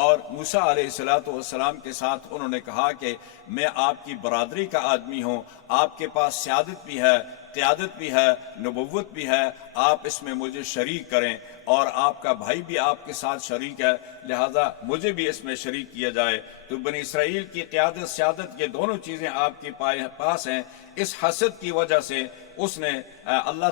اور موسیٰ علیہ السلام کے ساتھ انہوں نے کہا کہ میں آپ کی برادری کا آدمی ہوں، آپ کے پاس سیادت بھی ہے، قیادت بھی ہے، نبوت بھی ہے، آپ اس میں مجھے شریک کریں، اور آپ کا بھائی بھی آپ کے ساتھ شریک ہے، لہذا مجھے بھی اس میں شریک کیا جائے۔ تو بنی اسرائیل کی قیادت، سیادت، یہ دونوں چیزیں آپ کے پاس ہیں۔ اس حسد کی وجہ سے اس نے اللہ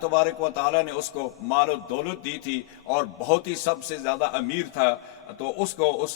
تبارک و تعالیٰ نے اس کو مال و دولت دی تھی، اور بہت ہی سب سے زیادہ امیر تھا، تو اس کو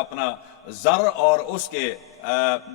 اپنا زر اور اس کے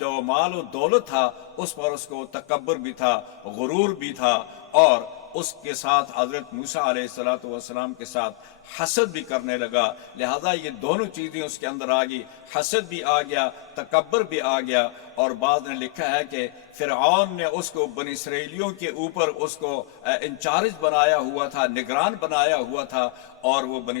جو مال و دولت تھا اس پر اس کو تکبر بھی تھا، غرور بھی تھا، اور اس کے ساتھ حضرت موسیٰ علیہ السلام کے ساتھ حسد بھی کرنے لگا۔ لہذا یہ دونوں چیزیں اس کے اندر آ گئی، حسد بھی آ گیا، تکبر بھی آ گیا۔ اور بعض نے لکھا ہے کہ فرعون نے اس کو بنی اسرائیلیوں کے اوپر اس کو انچارج بنایا ہوا تھا، نگران بنایا ہوا تھا، اور وہ بنی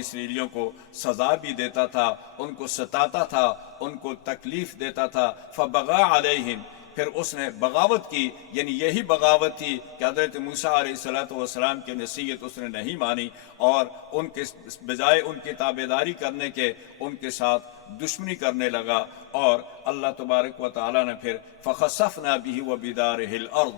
اسرائیلیوں کو سزا بھی دیتا تھا، ان کو ستاتا تھا، ان کو تکلیف دیتا تھا۔ فبغى علیہم، پھر اس نے بغاوت کی، یعنی یہی بغاوت تھی کہ حضرت موسیٰ علیہ السلام کی نصیحت اس نے نہیں مانی، اور ان کے بجائے ان کی تابعداری کرنے کے ان کے ساتھ دشمنی کرنے لگا۔ اور اللہ تبارک و تعالیٰ نے پھر فَخَسَفْنَا بِهِ وَبِدَارِهِ الْأَرْضِ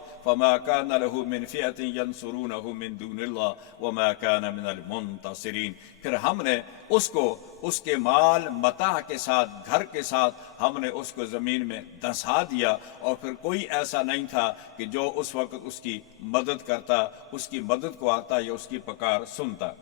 فَمَا كَانَ لَهُ مِنْ فِئَةٍ يَنْصُرُونَهُ مِنْ دُونِ اللَّهِ وَمَا كَانَ مِنَ الْمُنْتَصِرِينَ۔ پھر ہم نے اس کو اس کے مال متاع کے ساتھ، گھر کے ساتھ، ہم نے اس کو زمین میں دھنسا دیا، اور پھر کوئی ایسا نہیں تھا کہ جو اس وقت اس کی مدد کرتا، اس کی مدد کو آتا یا اس کی پکار سنتا۔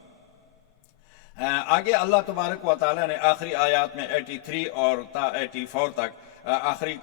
آگے اللہ تبارک و تعالیٰ نے آخری آیات میں 83 اور 84 تک آخری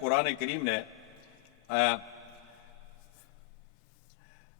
قرآن کریم نے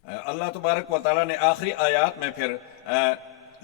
اللہ تبارک و تعالیٰ نے آخری آیات میں پھر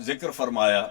ذکر فرمایا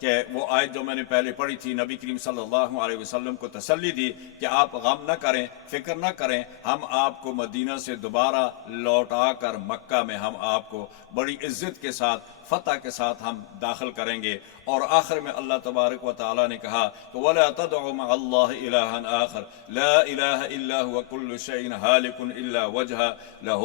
کہ وہ آیت جو میں نے پہلے پڑھی تھی، نبی کریم صلی اللہ علیہ وسلم کو تسلی دی کہ آپ غم نہ کریں، فکر نہ کریں، ہم آپ کو مدینہ سے دوبارہ لوٹا کر مکہ میں ہم آپ کو بڑی عزت کے ساتھ، فتح کے ساتھ ہم داخل کریں گے۔ اور آخر میں اللہ تبارک و تعالیٰ نے کہا کہ وَلَا تَدْعُ مَعَ اللَّهِ إِلَٰهًا آخَرَ لَا إِلَٰهَ إِلَّا هُوَ كُلُّ شَيْءٍ هَالِكٌ إِلَّا وَجْهَهُ لَهُ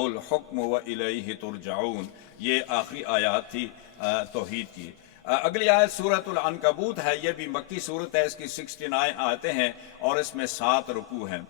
الْحُكْمُ وَإِلَيْهِ تُرْجَعُونَ۔ یہ آخری آیات تھی توحید کی۔ اگلی آیت سورۃ العنکبوت ہے، یہ بھی مکی صورت ہے، اس کی 69 آیتیں ہیں اور اس میں 7 رکوع ہیں۔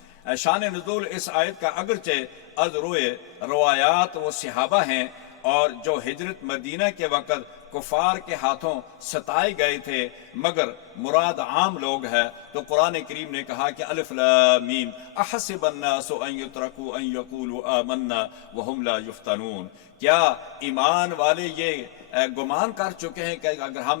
شان نزول اس آیت کا اگرچہ از روئے روایات و صحابہ ہیں، اور جو ہجرت مدینہ کے وقت کفار کے ہاتھوں ستائے گئے تھے، مگر مراد عام لوگ ہے، تو قرآن کریم نے کہا کہ الف لام میم احسب الناس ان یترکوا ان یقولوا آمنا وهم لا یفتنون، کیا ایمان والے یہ گمان کر چکے ہیں کہ اگر ہم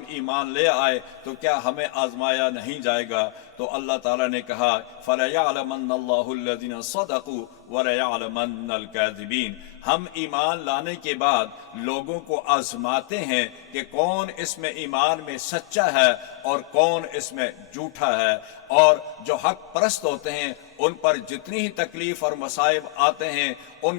ایمان لے آئے تو کیا ہمیں آزمایا نہیں جائے گا؟ تو اللہ تعالیٰ نے کہا فَلَيَعْلَمَنَّ اللَّهُ الَّذِينَ صَدَقُوا وَلَيَعْلَمَنَّ الْكَاذِبِينَ۔ ہم ایمان لانے کے بعد لوگوں کو آزماتے ہیں کہ کون اس میں ایمان میں سچا ہے اور کون اس میں جھوٹا ہے، اور جو حق پرست ہوتے ہیں ان پر جتنی ہی تکلیف اور مصائب آتے ہیں ان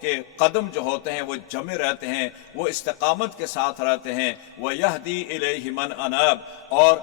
کے قدم جو ہوتے ہیں وہ جمے رہتے ہیں، وہ استقامت کے ساتھ رہتے ہیں۔ وَيَهْدِي إِلَيْهِ مَنْ أَنَابَ، اور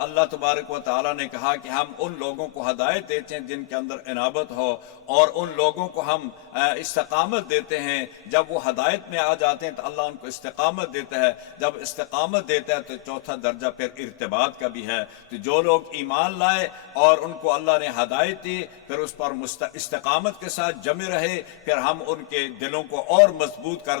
اللہ تبارک و تعالیٰ نے کہا کہ ہم ان لوگوں کو ہدایت دیتے ہیں جن کے اندر انابت ہو، اور ان لوگوں کو ہم استقامت دیتے ہیں۔ جب وہ ہدایت میں آ جاتے ہیں تو اللہ ان کو استقامت دیتا ہے، جب استقامت دیتا ہے تو چوتھا درجہ پھر ارتباط کا بھی ہے۔ تو جو لوگ ایمان لائے اور ان کو اللہ نے ہدایت دی، پھر اس پر استقامت کے ساتھ جمے رہے، پھر ہم ان کے دلوں کو اور مضبوط کر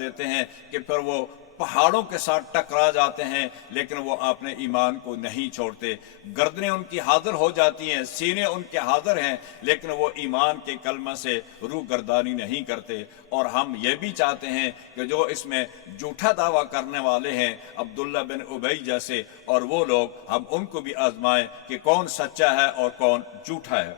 دیتے ہیں کہ پھر وہ پہاڑوں کے ساتھ ٹکرا جاتے ہیں لیکن وہ اپنے ایمان کو نہیں چھوڑتے۔ گردنیں ان کی حاضر ہو جاتی ہیں، سینے ان کے حاضر ہیں، لیکن وہ ایمان کے کلمہ سے روح گردانی نہیں کرتے۔ اور ہم یہ بھی چاہتے ہیں کہ جو اس میں جھوٹا دعویٰ کرنے والے ہیں عبداللہ بن ابی جیسے اور وہ لوگ، ہم ان کو بھی آزمائیں کہ کون سچا ہے اور کون جھوٹا ہے۔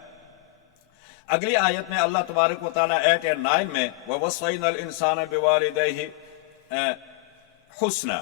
اگلی آیت میں اللہ تبارک و تعالیٰ 8 اور 9 میں وَوَصَّيْنَا الْإِنسَانَ بِوَالِدَيْهِ حسنا،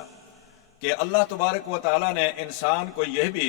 کہ اللہ تبارک و تعالیٰ نے انسان کو یہ بھی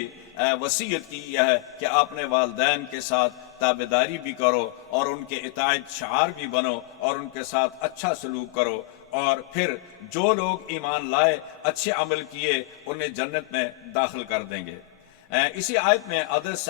وصیت کی ہے کہ اپنے والدین کے ساتھ تابعداری بھی کرو اور ان کے اطاعت شعار بھی بنو اور ان کے ساتھ اچھا سلوک کرو، اور پھر جو لوگ ایمان لائے اچھے عمل کیے انہیں جنت میں داخل کر دیں گے۔ اسی آیت میں حضرت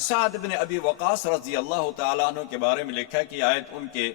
سعد بن ابی وقاص رضی اللہ تعالیٰ عنہ کے بارے میں لکھا ہے کہ آیت ان کے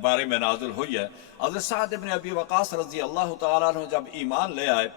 بارے میں نازل ہوئی ہے۔ حضرت سعد بن ابی وقاص رضی اللہ تعالیٰ عنہ جب ایمان لے آئے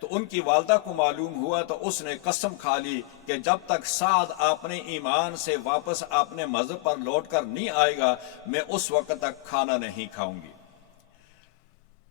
تو ان کی والدہ کو معلوم ہوا تو اس نے قسم کھا لی کہ جب تک سعد اپنے ایمان سے واپس اپنے مذہب پر لوٹ کر نہیں آئے گا میں اس وقت تک کھانا نہیں کھاؤں گی۔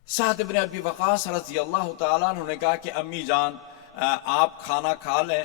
سعد بن ابی وقاص رضی اللہ تعالیٰ عنہ نے کہا کہ امی جان آپ کھانا کھا لیں،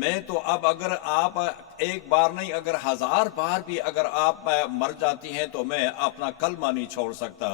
میں تو اب اگر آپ ایک بار نہیں اگر 1000 بار بھی اگر آپ مر جاتی ہیں تو میں اپنا کلمہ نہیں چھوڑ سکتا۔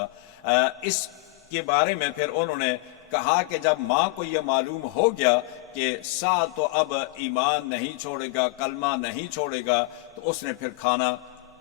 اس کے بارے میں پھر انہوں نے کہا کہ جب ماں کو یہ معلوم ہو گیا کہ سعد تو اب ایمان نہیں چھوڑے گا، کلمہ نہیں چھوڑے گا، تو اس نے پھر کھانا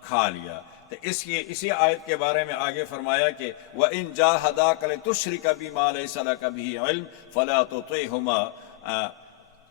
کھا لیا۔ تو اسی آیت کے بارے میں آگے فرمایا کہ وَإِن جَاهَدَاكَ لِتُشْرِكَ بِي مَا لَيْسَ لَكَ بِهِ عِلْمٌ فَلَا تُطِعْهُمَا،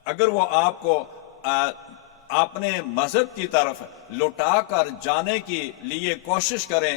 اگر وہ آپ کو اپنے مذہب کی طرف لوٹا کر جانے کے لیے کوشش کریں،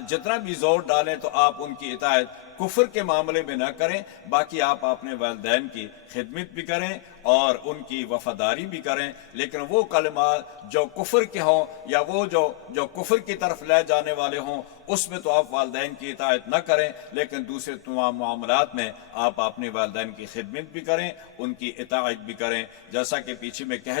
جتنا بھی زور ڈالیں تو آپ ان کی اطاعت کفر کے معاملے میں نہ کریں، باقی آپ اپنے والدین کی خدمت بھی کریں اور ان کی وفاداری بھی کریں، لیکن وہ کلمات جو کفر کے ہوں یا وہ جو کفر کی طرف لے جانے والے ہوں اس میں تو آپ والدین کی اطاعت نہ کریں، لیکن دوسرے تمام معاملات میں آپ اپنے والدین کی خدمت بھی کریں، ان کی اطاعت بھی کریں۔ جیسا کہ پیچھے میں کہہ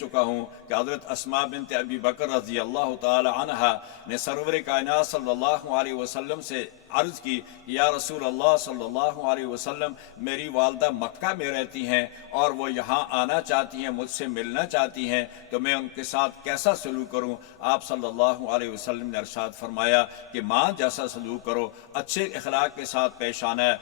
چکا ہوں کہ حضرت اسماء بنت ابی بکر رضی اللہ تعالی عنہا نے سرور کائنات صلی اللہ علیہ وسلم سے عرض کی یا رسول اللہ صلی اللہ علیہ وسلم، میری والدہ مکہ میں رہتی ہیں اور وہ یہاں آنا چاہتی ہیں، مجھ سے ملنا چاہتی ہیں، تو میں ان کے ساتھ کیسا سلوک کروں؟ آپ صلی اللہ علیہ وسلم نے ارشاد فرمایا کہ ماں جیسا سلوک کرو، اچھے اخلاق کے ساتھ پیش آنا ہے،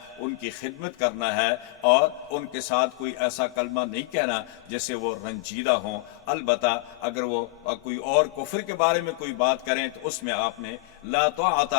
ان کی خدمت کرنا ہے اور ان کے ساتھ کوئی ایسا کلمہ نہیں کہنا جس سے وہ رنجیدہ ہوں۔ البتہ اگر وہ کوئی اور کفر کے بارے میں کوئی بات کریں تو اس میں آپ نے لا طاعت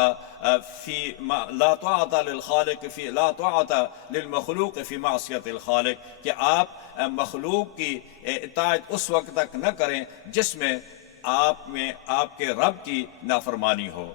للخالق فی لا طاعت للمخلوق فی معصیت الخالق، کہ آپ مخلوق کی اطاعت اس وقت تک نہ کریں جس میں آپ کے رب کی نافرمانی ہو۔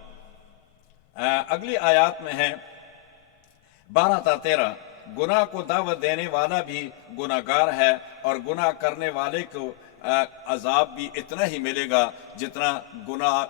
اگلی آیات میں ہے 12 تا 13، گناہ کو دعوت دینے والا بھی گناہ گار ہے اور گناہ کرنے والے کو عذاب بھی اتنا ہی ملے گا جتنا گناہ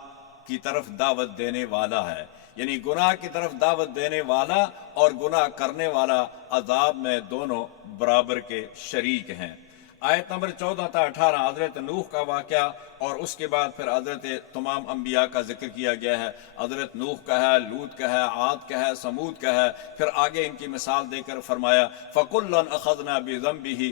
کی طرف دعوت دینے والا ہے، یعنی گناہ کی طرف دعوت دینے والا اور گناہ کرنے والا عذاب میں دونوں برابر کے شریک ہیں۔ آیت نمبر 14 تا 18 حضرت نوح کا واقعہ اور اس کے بعد پھر حضرت تمام انبیاء کا ذکر کیا گیا ہے، حضرت نوح کا ہے، لوط کا ہے، عاد کا ہے، سمود کا ہے، پھر آگے ان کی مثال دے کر فرمایا فَكُلًّا أَخَذْنَا بِذَنبِهِ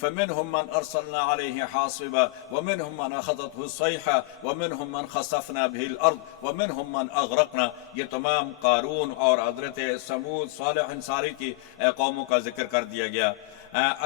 فَمِنْهُمْ مَنْ أَرْسَلْنَا عَلَيْهِ حَاصِبًا وَمِنْهُمْ مَنْ أَخَذَتْهُ الصَّيْحَةُ وَمِنْهُمْ مَنْ خَسَفْنَا بِهِ الْأَرْضَ وَمِنْهُمْ مَنْ أَغْرَقْنَا۔ یہ تمام قارون اور حضرت سمود، صالح انصاری کی قوموں کا ذکر کر دیا گیا۔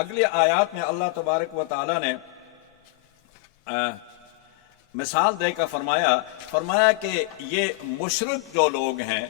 اگلی آیات میں اللہ تبارک و تعالیٰ نے مثال دے کر فرمایا کہ یہ مشرک جو لوگ ہیں،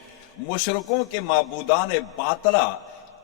مشرکوں کے معبودان باطلہ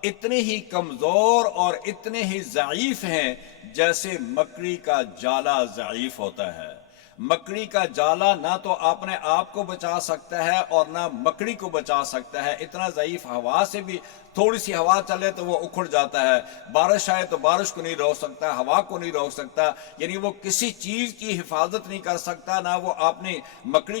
اتنے ہی کمزور اور اتنے ہی ضعیف ہیں جیسے مکڑی کا جالا ضعیف ہوتا ہے۔ مکڑی کا جالا نہ تو اپنے آپ کو بچا سکتا ہے اور نہ مکڑی کو بچا سکتا ہے، اتنا ضعیف، ہوا سے بھی تھوڑی سی ہوا چلے تو وہ اکھڑ جاتا ہے، بارش آئے تو بارش کو نہیں روک سکتا، ہوا کو نہیں روک سکتا، یعنی وہ کسی چیز کی حفاظت نہیں کر سکتا، نہ وہ اپنی مکڑی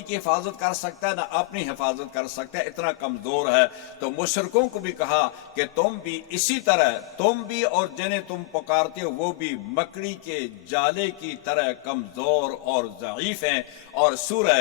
کی حفاظت کر سکتا ہے، نہ اپنی حفاظت کر سکتا ہے، اتنا کمزور ہے۔ تو مشرکوں کو بھی کہا کہ تم بھی اسی طرح، تم بھی اور جنہیں تم پکارتے ہو وہ بھی مکڑی کے جالے کی طرح کمزور اور ضعیف ہیں۔ اور سورہ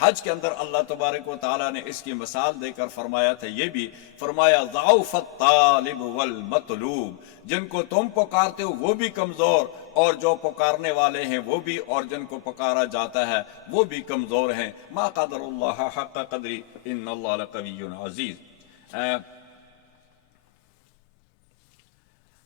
حج کے اندر اللہ تبارک و تعالیٰ نے اس کی مثال دے کر فرمایا تھا، یہ بھی فرمایا ضعف الطالب والمطلوب، جن کو تم پکارتے ہو وہ بھی کمزور، اور جو پکارنے والے ہیں وہ بھی، اور جن کو پکارا جاتا ہے وہ بھی کمزور ہیں۔ ما قدر اللہ حق قدری ان اللہ لقوی عزیز۔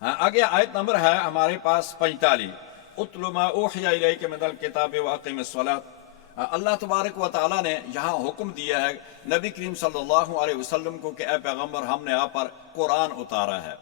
آگے آیت نمبر ہے ہمارے پاس 45، اتل ما اوحی الیک من الکتاب واقم الصلاۃ۔ اللہ تبارک و تعالیٰ نے یہاں حکم دیا ہے نبی کریم صلی اللہ علیہ وسلم کو کہ اے پیغمبر، ہم نے آپ پر قرآن اتارا ہے۔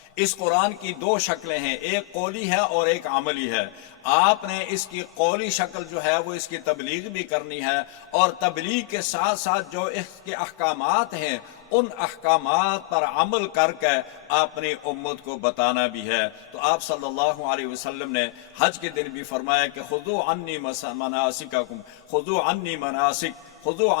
اس قرآن کی دو شکلیں ہیں، ایک قولی ہے اور ایک عملی ہے۔ آپ نے اس کی قولی شکل جو ہے وہ اس کی تبلیغ بھی کرنی ہے، اور تبلیغ کے ساتھ ساتھ جو اس کے احکامات ہیں ان احکامات پر عمل کر کے اپنی امت کو بتانا بھی ہے۔ تو آپ صلی اللہ علیہ وسلم نے حج کے دن بھی فرمایا کہ خذوا عنی مناسککم، خذوا عنی مناسک، خذوا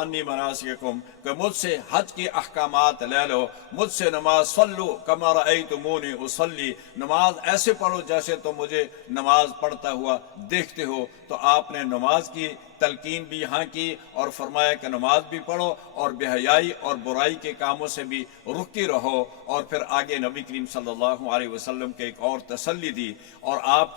عنی مناسککم، کہ مجھ سے حج کے احکامات لے لو، مجھ سے نماز، صلو کما رأیتمونی اصلی، نماز ایسے پڑھو جیسے تم مجھے نماز پڑھتا ہوا دیکھتے ہو۔ تو آپ نے نماز کی تلقین بھی یہاں کی اور فرمایا کہ نماز بھی پڑھو اور بے حیائی اور برائی کے کاموں سے بھی رکتے رہو۔ اور پھر آگے نبی کریم صلی اللہ علیہ وسلم کے ایک اور تسلی دی اور آپ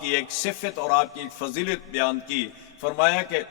کی ایک صفت اور آپ کی ایک فضیلت بیان کی، فرمایا کہ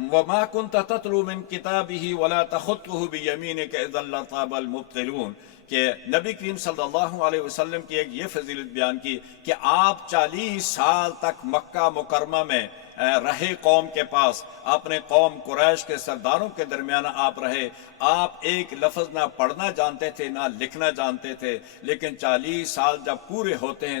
وَمَا كُنْتَ تَتْلُو مِنْ كِتَابِهِ وَلَا تَخُطُّهُ بِيَمِينِكَ إِذًا لَّارْتَابَ الْمُبْطِلُونَ، کہ نبی کریم صلی اللہ علیہ وسلم کی ایک یہ فضیلت بیان کی کہ آپ 40 سال تک مکہ مکرمہ میں رہے، قوم کے پاس، اپنے قوم قریش کے سرداروں کے درمیان آپ رہے، آپ ایک لفظ نہ پڑھنا جانتے تھے نہ لکھنا جانتے تھے، لیکن 40 سال جب پورے ہوتے ہیں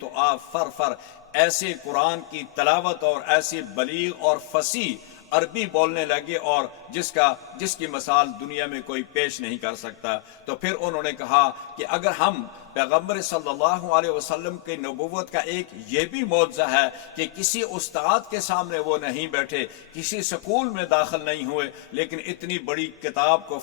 تو آپ فر ایسے قرآن کی تلاوت اور ایسی بلیغ اور فصیح عربی بولنے لگے اور جس کی مثال دنیا میں کوئی پیش نہیں کر سکتا۔ تو پھر انہوں نے کہا کہ اگر ہم پیغمبر صلی اللہ علیہ وسلم کی نبوت کا ایک یہ بھی معجزہ ہے کہ کسی استاد کے سامنے وہ نہیں بیٹھے، کسی سکول میں داخل نہیں ہوئے، لیکن اتنی بڑی کتاب کو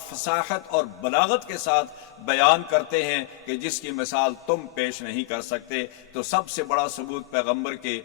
فصاحت اور بلاغت کے ساتھ بیان کرتے ہیں کہ جس کی مثال تم پیش نہیں کر سکتے۔ تو سب سے بڑا ثبوت پیغمبر کی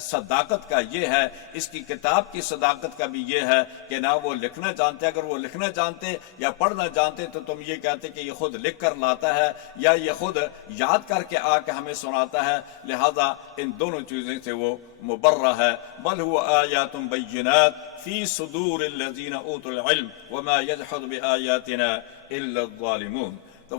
صداقت کا یہ ہے، اس کی کتاب کی صداقت کا بھی یہ ہے کہ نہ وہ لکھنا جانتے، اگر وہ لکھنا جانتے یا پڑھنا جانتے تو تم یہ کہتے کہ یہ خود لکھ کر لاتا ہے یا یہ خود یاد کر کے آ کے ہمیں سناتا ہے، لہذا ان دونوں چیزوں سے وہ مبرہ ہے۔ بل هو آیات بینات فی صدور الذین اوتوا العلم وما یجحد بآیاتنا الا الظالمون۔ تو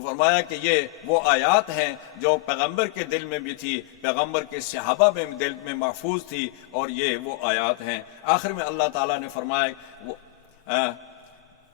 فرمایا کہ یہ وہ آیات ہیں جو پیغمبر کے دل میں بھی تھی، پیغمبر کے صحابہ میں دل میں محفوظ تھی، اور یہ وہ آیات ہیں۔ آخر میں اللہ تعالیٰ نے فرمایا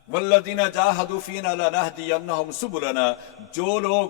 والذین جاہدوا فینا لنہدینہم سبلنا، جو لوگ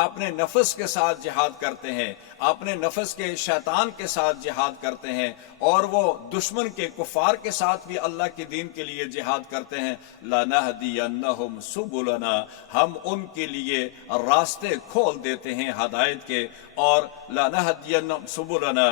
اپنے نفس کے ساتھ جہاد کرتے ہیں، اپنے نفس کے شیطان کے ساتھ جہاد کرتے ہیں، اور وہ دشمن کے کفار کے ساتھ بھی اللہ کے دین کے لیے جہاد کرتے ہیں، لَنَهْدِيَنَّهُمْ سُبُلَنَا، ہم ان کے لیے راستے کھول دیتے ہیں ہدایت کے، اور لَنَهْدِيَنَّهُمْ سُبُلَنَا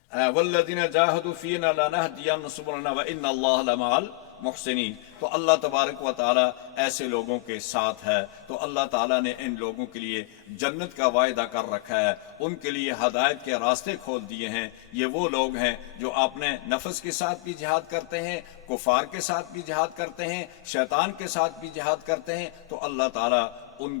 وَالَّذِينَ جَاهَدُوا فِينَا لَنَهْدِيَنَّهُمْ سُبُلَنَا وَإِنَّ اللَّهَ لَمَعَ محسنین، تو اللہ تبارک و تعالی ایسے لوگوں کے ساتھ ہے۔ تو اللہ تعالیٰ نے ان لوگوں کے لیے جنت کا وعدہ کر رکھا ہے، ان کے لیے ہدایت کے راستے کھول دیے ہیں۔ یہ وہ لوگ ہیں جو اپنے نفس کے ساتھ بھی جہاد کرتے ہیں، کفار کے ساتھ بھی جہاد کرتے ہیں، شیطان کے ساتھ بھی جہاد کرتے ہیں، تو اللہ تعالیٰ ان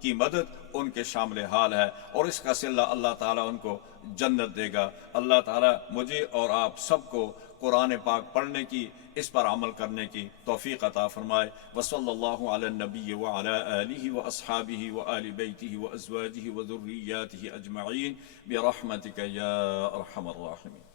کی مدد ان کے شامل حال ہے، اور اس کا صلہ اللہ تعالیٰ ان کو جنت دے گا۔ اللہ تعالیٰ مجھے اور آپ سب کو قرآن پاک پڑھنے کی، اس پر عمل کرنے کی توفیق عطا فرمائے۔ وصلی اللہ علی النبی وعلی آلہ واصحابہ وآل بیتہ وازواجہ وذریاتہ اجمعین برحمتک یا ارحم الراحمین۔